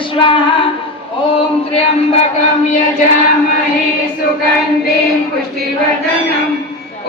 स्वाहा। ओम त्र्यंबकं यजामहे सुगंधिं पुष्टिवर्धनम्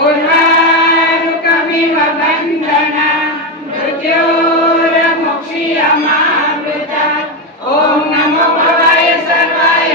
उर्वारुकमिव बन्धनान् मृत्योर्मुक्षीयमामृतात्। ओम नमो भवाय सर्वाय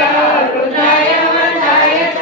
रुद्राय वधाय च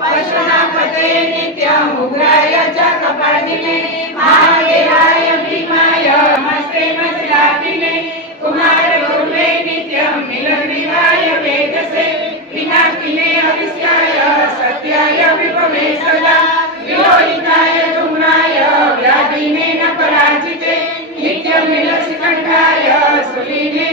पशुनापतये नित्यम् उग्राय च कपालिने महादेवाय भीमाय नमस्ते मत्स्यादिने कुमार गुरुवे नित्यं नीलग्रीवाय वेदसे पिनाकिने हविष्याय सत्याय विभवे सदा विलोहिताय धूम्राय व्याधिने न पराजिते नित्यं नीलशिखण्डाय सुलीने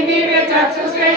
दिव्य चक्षुषे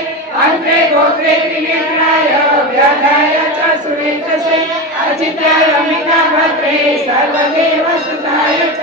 अन्ते गोत्रे त्रिनेत्राय व्याधाय च सुरेतसे अजिताय मिताभद्रे सर्वदेव सुताय च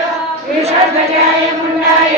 वृषध्वजाय मुण्डाय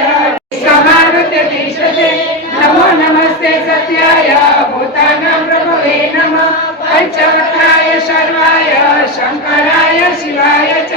समारुत्य तिष्ठते नमो नमस्ते सत्याय भूतानां प्रभवे नमः पंचवक्त्राय शर्वाय शंकराय शिवाय च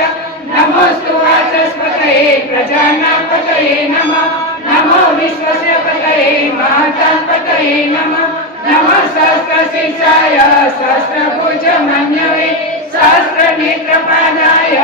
नमोस्तु वाचस्पतये प्रजानां पतये नमः नमो विश्वस्य पतये महातापतये नमः नमः सहस्रशीर्षाय सहस्रभुजमन्यवे सहस्रनेत्रपादाय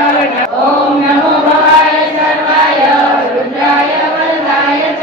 ओम नमो भवाय सर्वाय रुद्राय वरदाय च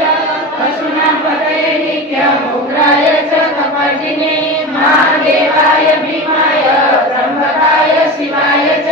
पशुनापतये नित्यम् उग्राय च कपालिने महादेवाय भीमाय त्र्यंबकाय शिवाय च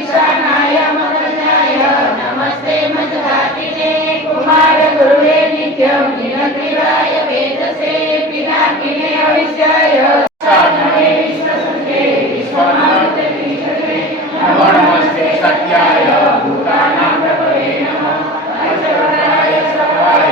ईशानाय मकरन्दाय नमस्ते मज्जधातिने कुमार गुरुवे नित्यं नीलग्रीवाय वेदसे पिनाकिने हविष्याय साधने विश्वसुते विश्वमारुते तिष्ठते नमो नमस्ते सत्याय भूतानां प्रभवे नमः पंचवक्त्राय शर्वाय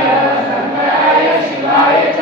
शंकराय शिवाय च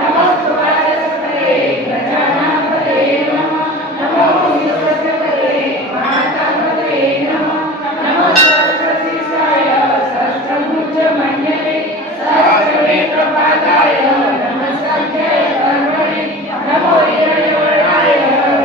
नमोस्तु वाचस्पतये प्रजानां पतये नमः नमो विश्वस्य पतये महातापतये नमः नमो सहस्रशीर्षाय सहस्रभुजमन्यवे सहस्रनेत्रपादाय नमः संख्याय कर्मणे नमो हिरण्यवर्णाय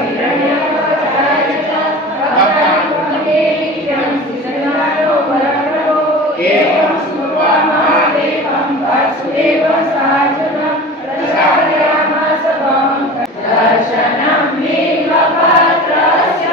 हिरण्यवक्त्राय च भक्तानुकम्पे नित्यं श्रीशैलारो वरवरो एवं स्तुत्वा महादेवं वासुदेवं सार्जुनं प्रसादयामास तं दर्शनं नीलपात्रस्य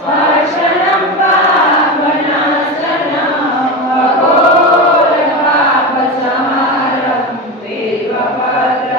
स्पर्शनं पावनासनं अघोरपापसंहारं देवभद्र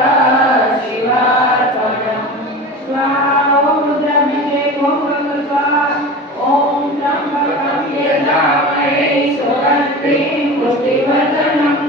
शिवार्पणम् स्वाहा। ॐ रुद्रमिते गोमृत्वा ॐ त्र्यम्बकं यजामहे सुगन्धिं पुष्टिवर्धनम्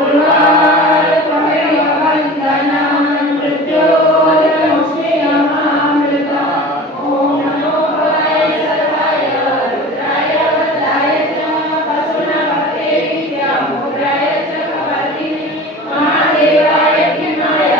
उर्वारुकमिव बन्धनान् मृत्योर्मुक्षीयमामृतात्। ॐ नमो भवाय सर्वाय रुद्राय वधाय च पशुनापतये नित्यम् उग्राय च कपालिने महादेवाय भीमाय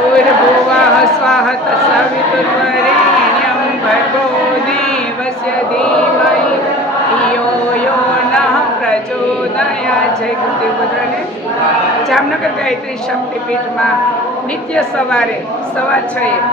भूर्भुवः स्वः तत्सवितुर्वरेण्यं भर्गो देवस्य धीमहि धियो यो नः प्रचोदयात्। जय ગુરુદેવ બધાને। જામનગર ગાયત્રી શક્તિપીઠમાં નિત્ય સવારે 6:15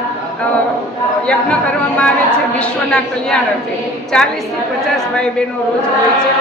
યજ્ઞ કરવામાં આવે છે વિશ્વના કલ્યાણ અર્થે। 40 થી 50 ભાઈ બહેનો રોજ હોય છે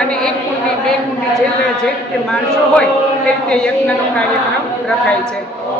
અને એક કુંડી બે કુંડી જે રીતે માણસો હોય તે રીતે યજ્ઞનો કાર્યક્રમ રખાય છે।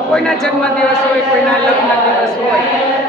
કોઈના જન્મદિવસ હોય કોઈના લગ્ન દિવસ હોય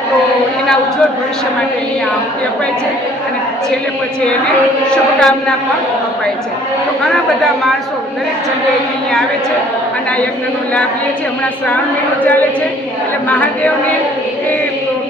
તો એના ઉજ્જવળ ભવિષ્ય માટેની આહુતિ અપાય છે અને છેલ્લે પછી એને શુભકામના પણ અપાય છે। તો ઘણા બધા માણસો દરેક જગ્યાએથી અહીંયા આવે છે અને આ યજ્ઞનો લાભ લે છે। હમણાં શ્રાવણ મહિનો ચાલે છે એટલે મહાદેવને એ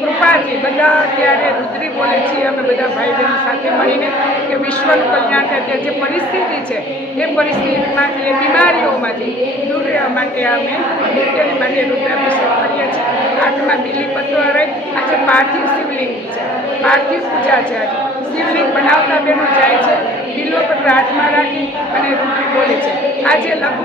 કૃપાથી બધા ત્યારે રુદ્રી બોલે છીએ અમે બધા ભાઈ બહેનો સાથે મળીને કે વિશ્વનું કલ્યાણ થાય। જે પરિસ્થિતિ છે એ પરિસ્થિતિમાંથી એ બીમારીઓમાંથી દૂર રહેવા માટે અમે નિત્યની માટે રુદ્રાભિષેક કરીએ છીએ। હાથમાં બીલીપત્ર રહી આજે પાર્થિવ શિવલિંગ છે, પાર્થિવ પૂજા છે। આજે શિવલિંગ બનાવતા બહેનો જાય છે, બીલીપત્ર હાથમાં રાખી અને રુદ્રી બોલે છે। આજે લઘુ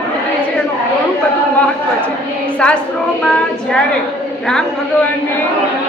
રુદ્રી છે એનું ઘણું બધું મહત્વ છે। શાસ્ત્રોમાં જ્યારે રામ ભગવાનને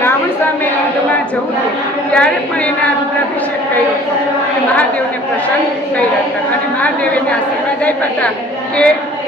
રાવણ સામે યુદ્ધમાં જવું હતું ત્યારે પણ એના રુદ્રાભિષેક કર્યો હતો અને મહાદેવને પ્રસન્ન કર્યા હતા અને મહાદેવે એને આશીર્વાદ આપ્યા હતા કે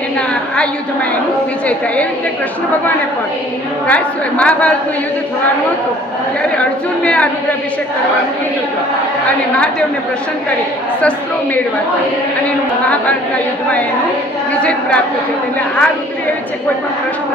એના આ યુદ્ધમાં એનું વિજય થાય। એ રીતે કૃષ્ણ ભગવાને પણ મહાભારતનું યુદ્ધ થવાનું હતું ત્યારે અર્જુનને આ રુદ્રાભિષેક કરવાનું કીધું હતું અને મહાદેવને પ્રસન્ન કરી શસ્ત્રો મેળવ્યા હતા અને એનું મહાભારતના યુદ્ધમાં એનું વિજય પ્રાપ્ત થયું। એટલે આ રુદ્ર એવી છે કોઈ પણ પ્રશ્ન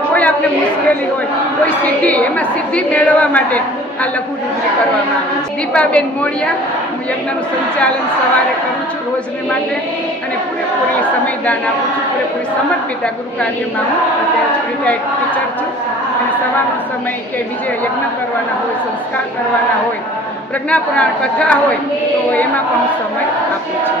કોઈ આપણે મુશ્કેલી હોય, કોઈ સિદ્ધિ, એમાં સિદ્ધિ મેળવવા માટે આ લઘુ રુદ્રી કરવામાં આવે છે. દીપાબેન મોડિયા, હું યજ્ઞનું સંચાલન સવારે કરું છું રોજને માટે, અને પૂરેપૂરી સમયદાન આપું છું. પૂરેપૂરી સમર્પિતા ગુરુ કાર્યમાં હું અત્યારે રિટાયર્ડ ટીચર છું. અને સવારનો સમય કે બીજે યજ્ઞ કરવાના હોય, સંસ્કાર કરવાના હોય, પ્રજ્ઞાપુરાણ કથા હોય, તો એમાં પણ હું સમય આપું છું.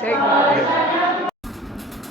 જય ગુરુદેવ.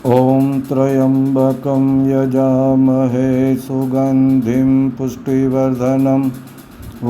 ॐ त्र्यम्बकं यजामहे सुगन्धिं पुष्टिवर्धनम्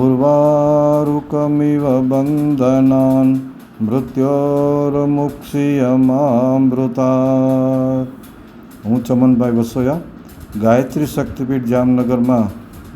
उर्वारुकमिव बन्धनान् मृत्योर्मुक्षीयमामृतात्. હું ચમનભાઈ વસોયા, ગાયત્રી શક્તિપીઠ જામનગરમાં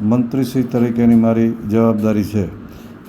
મંત્રીશ્રી તરીકેની મારી જવાબદારી છે.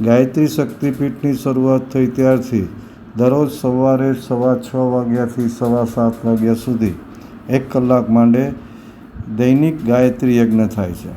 ગાયત્રી શક્તિપીઠની શરૂઆત થઈ ત્યારથી દરરોજ સવારે 6:15 વાગ્યાથી 7:15 વાગ્યા સુધી 1 કલાક માંડે દૈનિક ગાયત્રી યજ્ઞ થાય છે.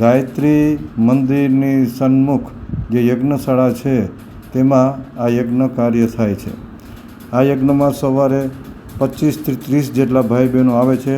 ગાયત્રી મંદિરની સન્મુખ જે યજ્ઞશાળા છે તેમાં આ યજ્ઞ કાર્ય થાય છે. આ યજ્ઞમાં સવારે 25 થી 30 જેટલા ભાઈ બહેનો આવે છે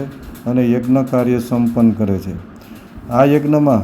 અને યજ્ઞ કાર્ય સંપન્ન કરે છે. આ યજ્ઞમાં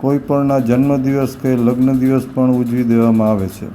કોઈપણના જન્મદિવસ કે લગ્ન દિવસ પણ ઉજવી દેવામાં આવે છે.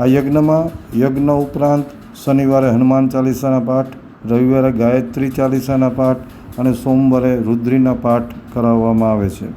આ યજ્ઞમાં યજ્ઞ ઉપરાંત શનિવારે હનુમાન ચાલીસાના પાઠ, રવિવારે ગાયત્રી ચાલીસાના પાઠ અને સોમવારે રુદ્રીના પાઠ કરાવવામાં આવે છે.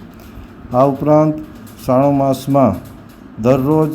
આ ઉપરાંત શ્રાવણ માસમાં દરરોજ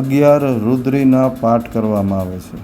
11 રુદ્રીના પાઠ કરવામાં આવે છે.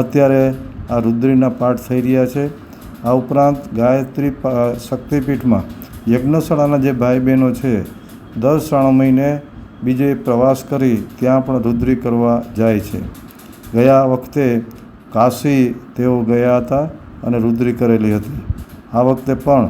અત્યારે આ રુદ્રીના પાઠ થઈ રહ્યા છે. આ ઉપરાંત ગાયત્રી શક્તિપીઠમાં યજ્ઞશાળાના જે ભાઈ બહેનો છે દર શ્રાવણ મહિને બીજે પ્રવાસ કરી ત્યાં પણ રુદ્રી કરવા જાય છે. ગયા વખતે કાશી તેઓ ગયા હતા અને રુદ્રી કરેલી હતી. આ વખતે પણ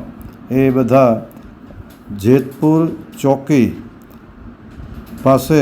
એ બધા જેતપુર ચોકી પાસે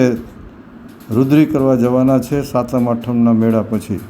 રુદ્રી કરવા જવાના છે સાતમ આઠમના મેળા પછી.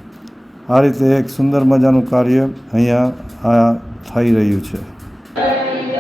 આ રીતે એક સુંદર મજાનું કાર્ય અહીંયા આ થઈ રહ્યું છે.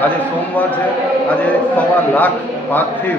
આજે સોમવાર છે. આજે 1.25 લાખ પાર્થિવ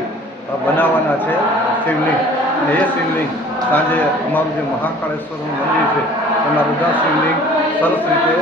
બનાવવાના છે શિવલિંગ, અને એ શિવલિંગ સાંજે અમારું જે મહાકાળેશ્વરનું મંદિર છે એમાં બધા શિવલિંગ સરસ રીતે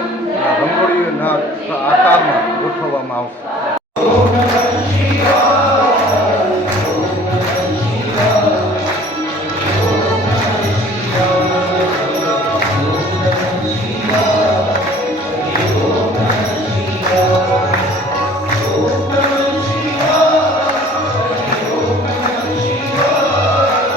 રંગોળીના આકારમાં ગોઠવવામાં આવશે.